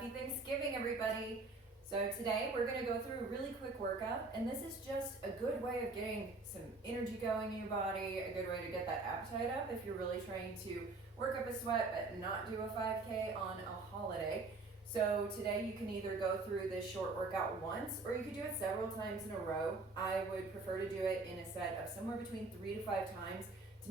Happy Thanksgiving, everybody. So today we're gonna go through a really quick workout, and this is just a good way of getting some energy going in your body, a good way to get that appetite up if you're really trying to work up a sweat but not do a 5K on a holiday. So today you can either go through this short workout once, or you could do it several times in a row. I would prefer to do it in a set of somewhere between 3 to 5 times to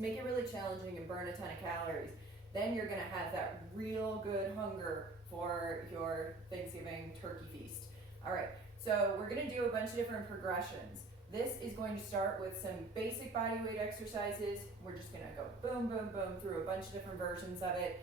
make it really challenging and burn a ton of calories. Then you're gonna have that real good hunger for your Thanksgiving turkey feast. All right, so we're gonna do a bunch of different progressions. This is going to start with some basic body weight exercises. We're just gonna go boom, boom, boom through a bunch of different versions of it.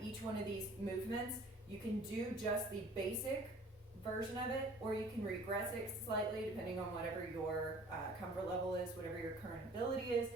Each one of these movements, you can do just the basic version of it, or you can regress it slightly depending on whatever your comfort level is, whatever your current ability is,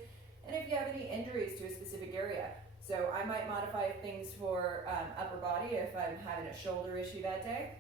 and if you have any injuries to a specific area. So I might modify things for upper body if I'm having a shoulder issue that day.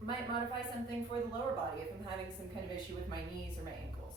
Might modify something for the lower body if I'm having some kind of issue with my knees or my ankles.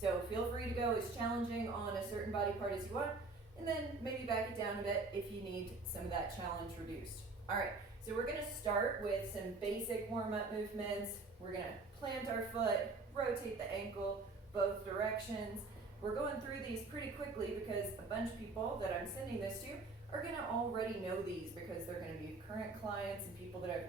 So feel free to go as challenging on a certain body part as you want, and then maybe back it down a bit if you need some of that challenge reduced. All right, so we're gonna start with some basic warm-up movements. We're gonna plant our foot, rotate the ankle both directions. We're going through these pretty quickly because a bunch of people that I'm sending this to are gonna already know these because they're gonna be current clients and people that I've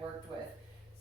worked with.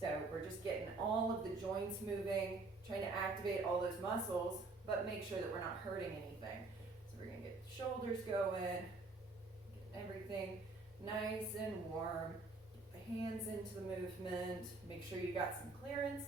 So we're just getting all of the joints moving, trying to activate all those muscles, but make sure that we're not hurting anything. So we're gonna get the shoulders going, get everything nice and warm, get the hands into the movement, make sure you got some clearance,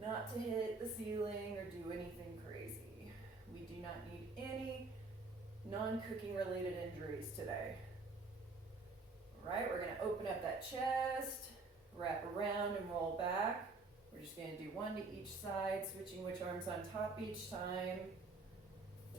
not to hit the ceiling or do anything crazy. We do not need any non-cooking related injuries today. All right, we're gonna open up that chest, wrap around and roll back. We're just gonna do one to each side, switching which arm's on top each time.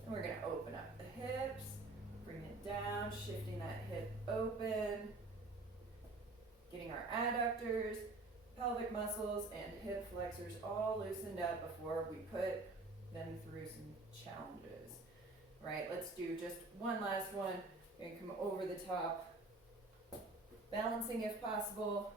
And we're gonna open up the hips, bring it down, shifting that hip open, getting our adductors, pelvic muscles, and hip flexors all loosened up before we put them through some challenges. Right, let's do just one last one. We're gonna come over the top, balancing if possible.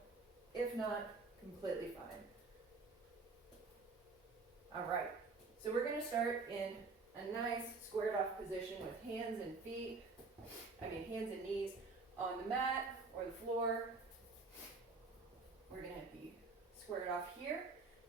If not, completely fine. All right, so we're gonna start in a nice squared off position with hands and knees on the mat or the floor. We're gonna be squared off here.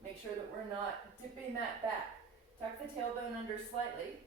Make sure that we're not dipping that back. Tuck the tailbone under slightly,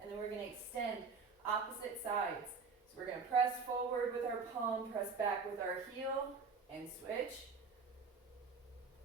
and then we're gonna extend opposite sides. So we're gonna press forward with our palm, press back with our heel, and switch.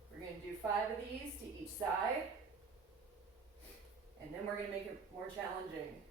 We're gonna do 5 of these to each side, and then we're gonna make it more challenging.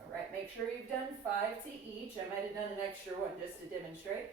All right, make sure you've done 5 to each. I might have done an extra one just to demonstrate.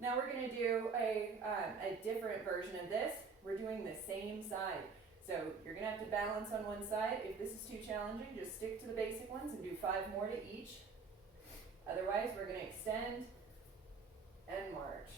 Now we're gonna do a different version of this. We're doing the same side. So you're gonna have to balance on one side. If this is too challenging, just stick to the basic ones and do 5 more to each. Otherwise, we're gonna extend and march.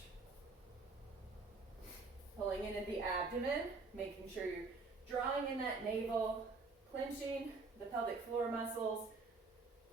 Pulling in at the abdomen, making sure you're drawing in that navel, clenching the pelvic floor muscles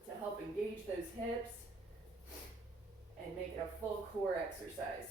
to help engage those hips and make it a full core exercise.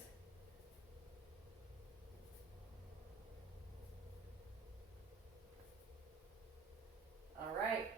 All right,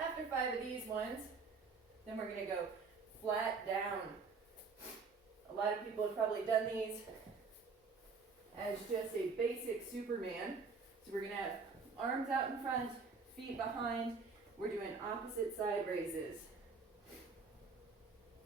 after 5 of these ones, then we're gonna go flat down. A lot of people have probably done these as just a basic Superman. So we're gonna have arms out in front, feet behind. We're doing opposite side raises.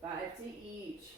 5 to each.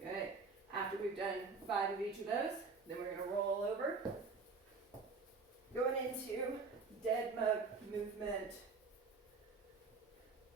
Good. After we've done 5 of each of those, then we're gonna roll over. Going into dead bug movement.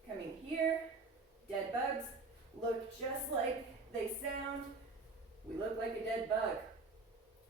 Coming here, dead bugs look just like they sound. We look like a dead bug.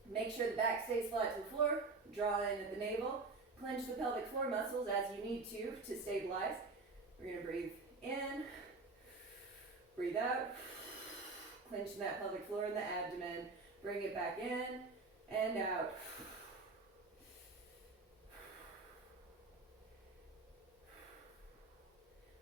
Make sure the back stays flat to the floor, draw in at the navel, clench the pelvic floor muscles as you need to stabilize. We're gonna breathe in clenching that pelvic floor and the abdomen. Bring it back in and out.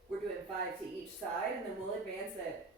We're doing 5 to each side, and then we'll advance it.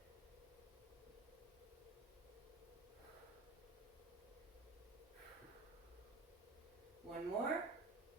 One more.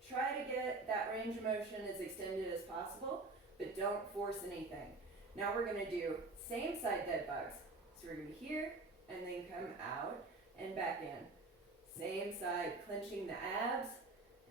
Try to get that range of motion as extended as possible, but don't force anything. Now we're gonna do same side dead bugs. So we're gonna be here, and then come out and back in. Same side, clenching the abs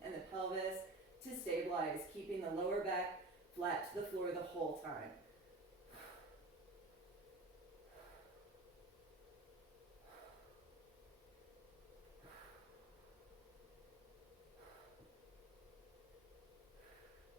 and the pelvis to stabilize, keeping the lower back flat to the floor the whole time.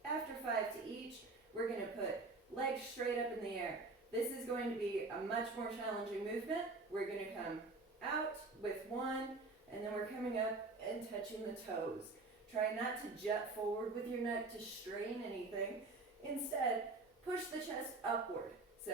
After 5 to each, we're going to put legs straight up in the air. This is going to be a much more challenging movement. We're going to come out with one, and then we're coming up and touching the toes. Try not to jut forward with your neck to strain anything. Instead, push the chest upward. So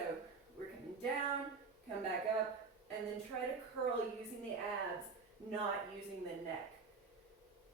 we're coming down, come back up, and then try to curl using the abs, not using the neck.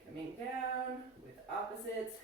Coming down with opposites,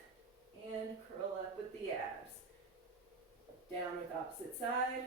and curl up with the abs. Down with opposite side,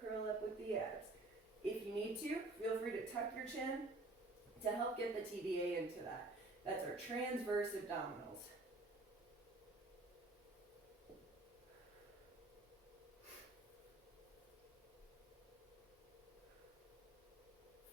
curl up with the abs. If you need to, feel free to tuck your chin to help get the TVA into that. That's our transverse abdominals.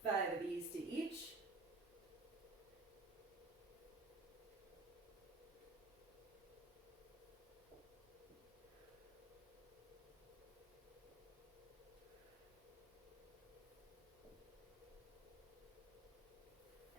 Five of these to each.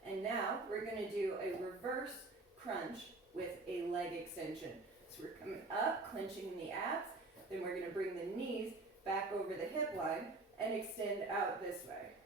And now we're going to do a reverse crunch with a leg extension. So we're coming up, clenching the abs, then we're going to bring the knees back over the hip line and extend out this way.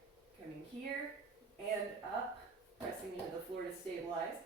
Coming here and up, pressing into the floor to stabilize,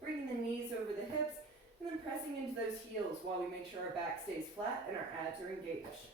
bringing the knees over the hips, and then pressing into those heels while we make sure our back stays flat and our abs are engaged.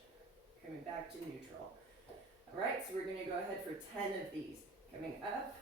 Coming back to neutral. All right, so we're going to go ahead for 10 of these. Coming up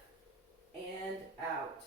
and out.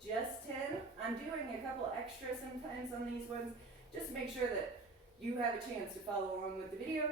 Just 10. I'm doing a couple extra sometimes on these ones, just to make sure that you have a chance to follow along with the video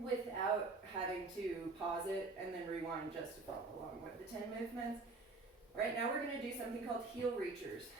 without having to pause it and then rewind just to follow along with the 10 movements. Right now we're going to do something called heel reachers.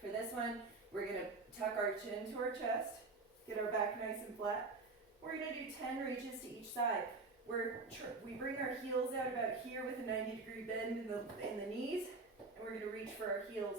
For this one, we're going to tuck our chin to our chest, get our back nice and flat. We're going to do 10 reaches to each side. We bring our heels out about here with a 90-degree bend in the knees. And we're going to reach for our heels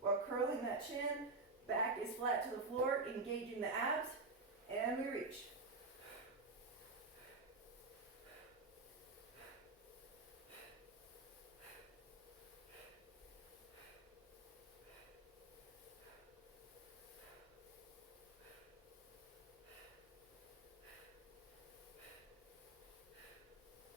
while curling that chin. Back is flat to the floor, engaging the abs, and we reach.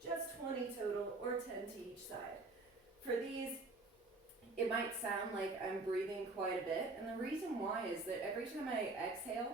Just 20 total, or 10 to each side. For these, it might sound like I'm breathing quite a bit, and the reason why is that every time I exhale,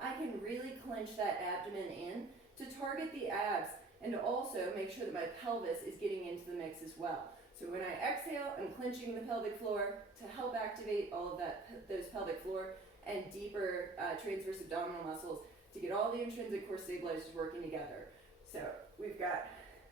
I can really clench that abdomen in to target the abs and to also make sure that my pelvis is getting into the mix as well. So when I exhale, I'm clenching the pelvic floor to help activate all of those pelvic floor and deeper transverse abdominal muscles to get all the intrinsic core stabilizers working together. So we've got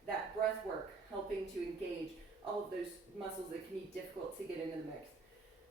that breath work helping to engage all of those muscles that can be difficult to get into the mix.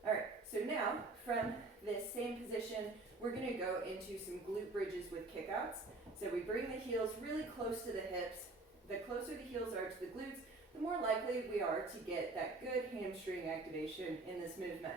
All right, so now from this same position, we're going to go into some glute bridges with kickouts. So we bring the heels really close to the hips. The closer the heels are to the glutes, the more likely we are to get that good hamstring activation in this movement.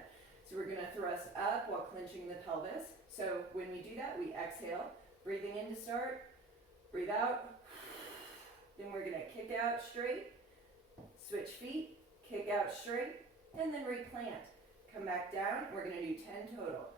So we're gonna thrust up while clenching the pelvis. So when we do that, we exhale, breathing in to start, breathe out, then we're gonna kick out straight, switch feet, kick out straight, and then replant. Come back down, we're gonna do 10 total.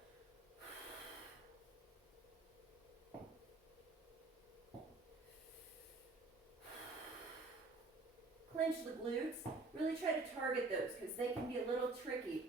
Clench the glutes, really try to target those because they can be a little tricky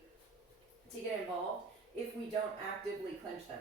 to get involved if we don't actively clench them.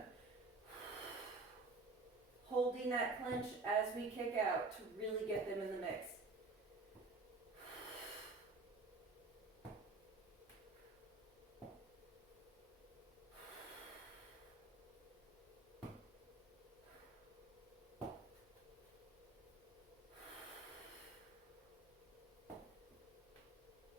Holding that clench as we kick out to really get them in the mix.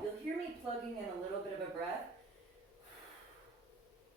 You'll hear me plugging in a little bit of a breath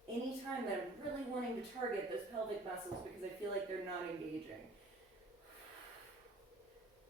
anytime that I'm really wanting to target those pelvic muscles because I feel like they're not engaging.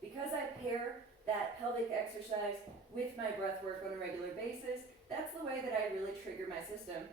Because I pair that pelvic exercise with my breath work on a regular basis, that's the way that I really trigger my system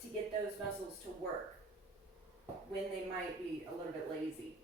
to get those muscles to work when they might be a little bit lazy.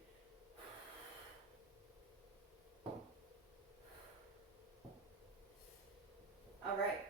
All right,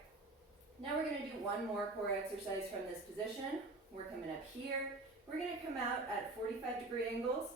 now we're gonna do one more core exercise from this position. We're coming up here. We're gonna come out at 45-degree angles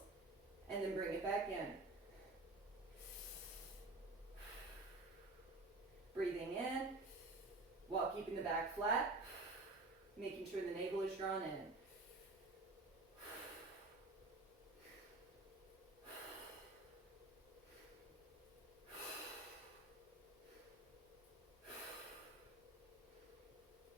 and then bring it back in. Breathing in while keeping the back flat, making sure the navel is drawn in.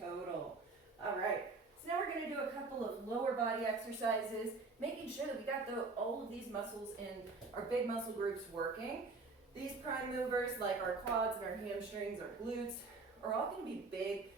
Total. All right, so now we're going to do a couple of lower body exercises, making sure that we got all of these muscles in our big muscle groups working. These prime movers, like our quads and our hamstrings, our glutes, are all going to be big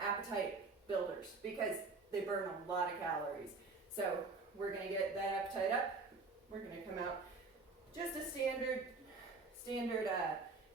appetite builders because they burn a lot of calories. So we're going to get that appetite up. We're going to come out just a standard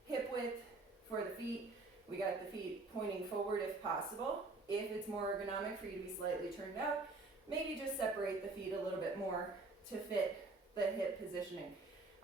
hip width for the feet. We got the feet pointing forward if possible. If it's more ergonomic for you to be slightly turned out, maybe just separate the feet a little bit more to fit the hip positioning.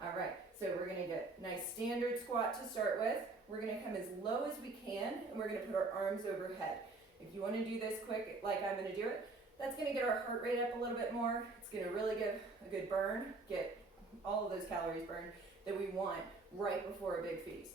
All right, so we're gonna get nice standard squat to start with. We're gonna come as low as we can, and we're gonna put our arms overhead. If you wanna do this quick, like I'm gonna do it, that's gonna get our heart rate up a little bit more. It's gonna really give a good burn, get all of those calories burned that we want right before a big feast.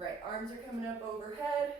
Right, arms are coming up overhead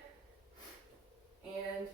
and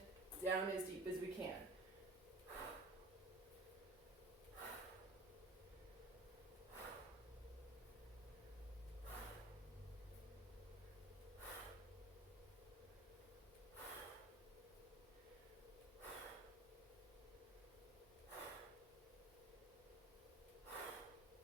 down as deep as we can.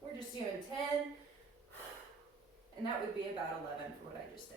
We're just doing 10, and that would be about 11 for what I just did.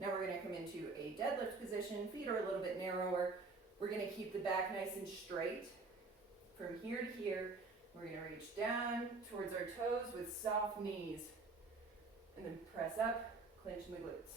Now we're going to come into a deadlift position. Feet are a little bit narrower. We're going to keep the back nice and straight. From here to here, we're going to reach down towards our toes with soft knees. And then press up, clenching the glutes.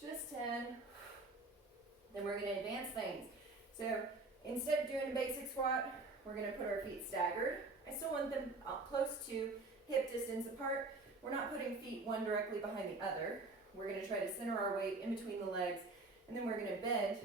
Just 10. Then we're going to advance things. So instead of doing a basic squat, we're going to put our feet staggered. I still want them close to hip distance apart. We're not putting feet one directly behind the other. We're going to try to center our weight in between the legs, and then we're going to bend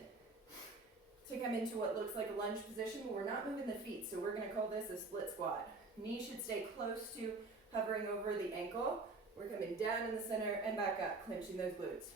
to come into what looks like a lunge position, but we're not moving the feet, so we're going to call this a split squat. Knees should stay close to hovering over the ankle. We're coming down in the center and back up, clenching those glutes.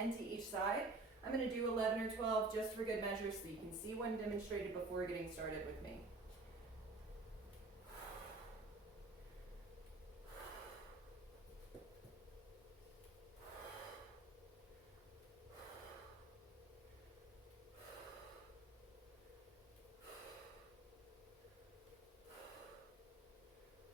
10 to each side. I'm going to do 11 or 12 just for good measure so you can see one demonstrated before getting started with me.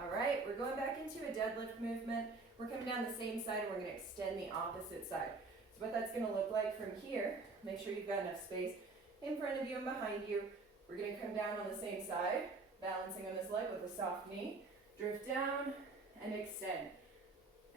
Alright, we're going back into a deadlift movement. We're coming down the same side and we're going to extend the opposite side. So what that's going to look like from here, make sure you've got enough space in front of you and behind you. We're going to come down on the same side, balancing on this leg with a soft knee. Drift down and extend.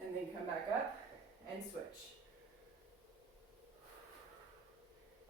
And then come back up and switch.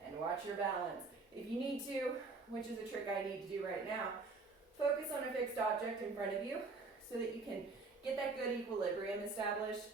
And watch your balance. If you need to, which is a trick I need to do right now, focus on a fixed object in front of you so that you can get that good equilibrium established.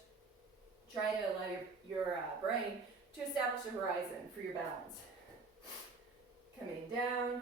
Try to allow your brain to establish a horizon for your balance. Coming down.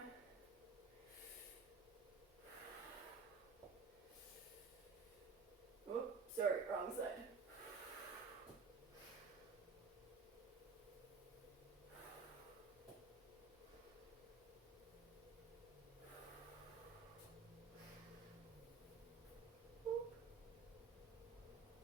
Oops, sorry, wrong side.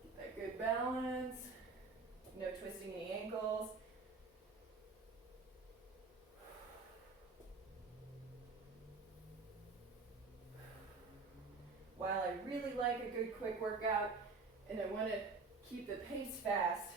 Get that good balance. No twisting the ankles. While I really like a good quick workout and I want to keep the pace fast,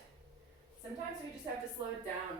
sometimes we just have to slow it down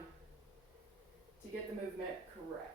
to get the movement correct.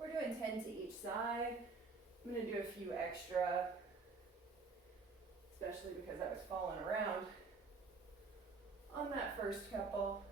We're doing 10 to each side. I'm going to do a few extra, especially because I was falling around on that first couple.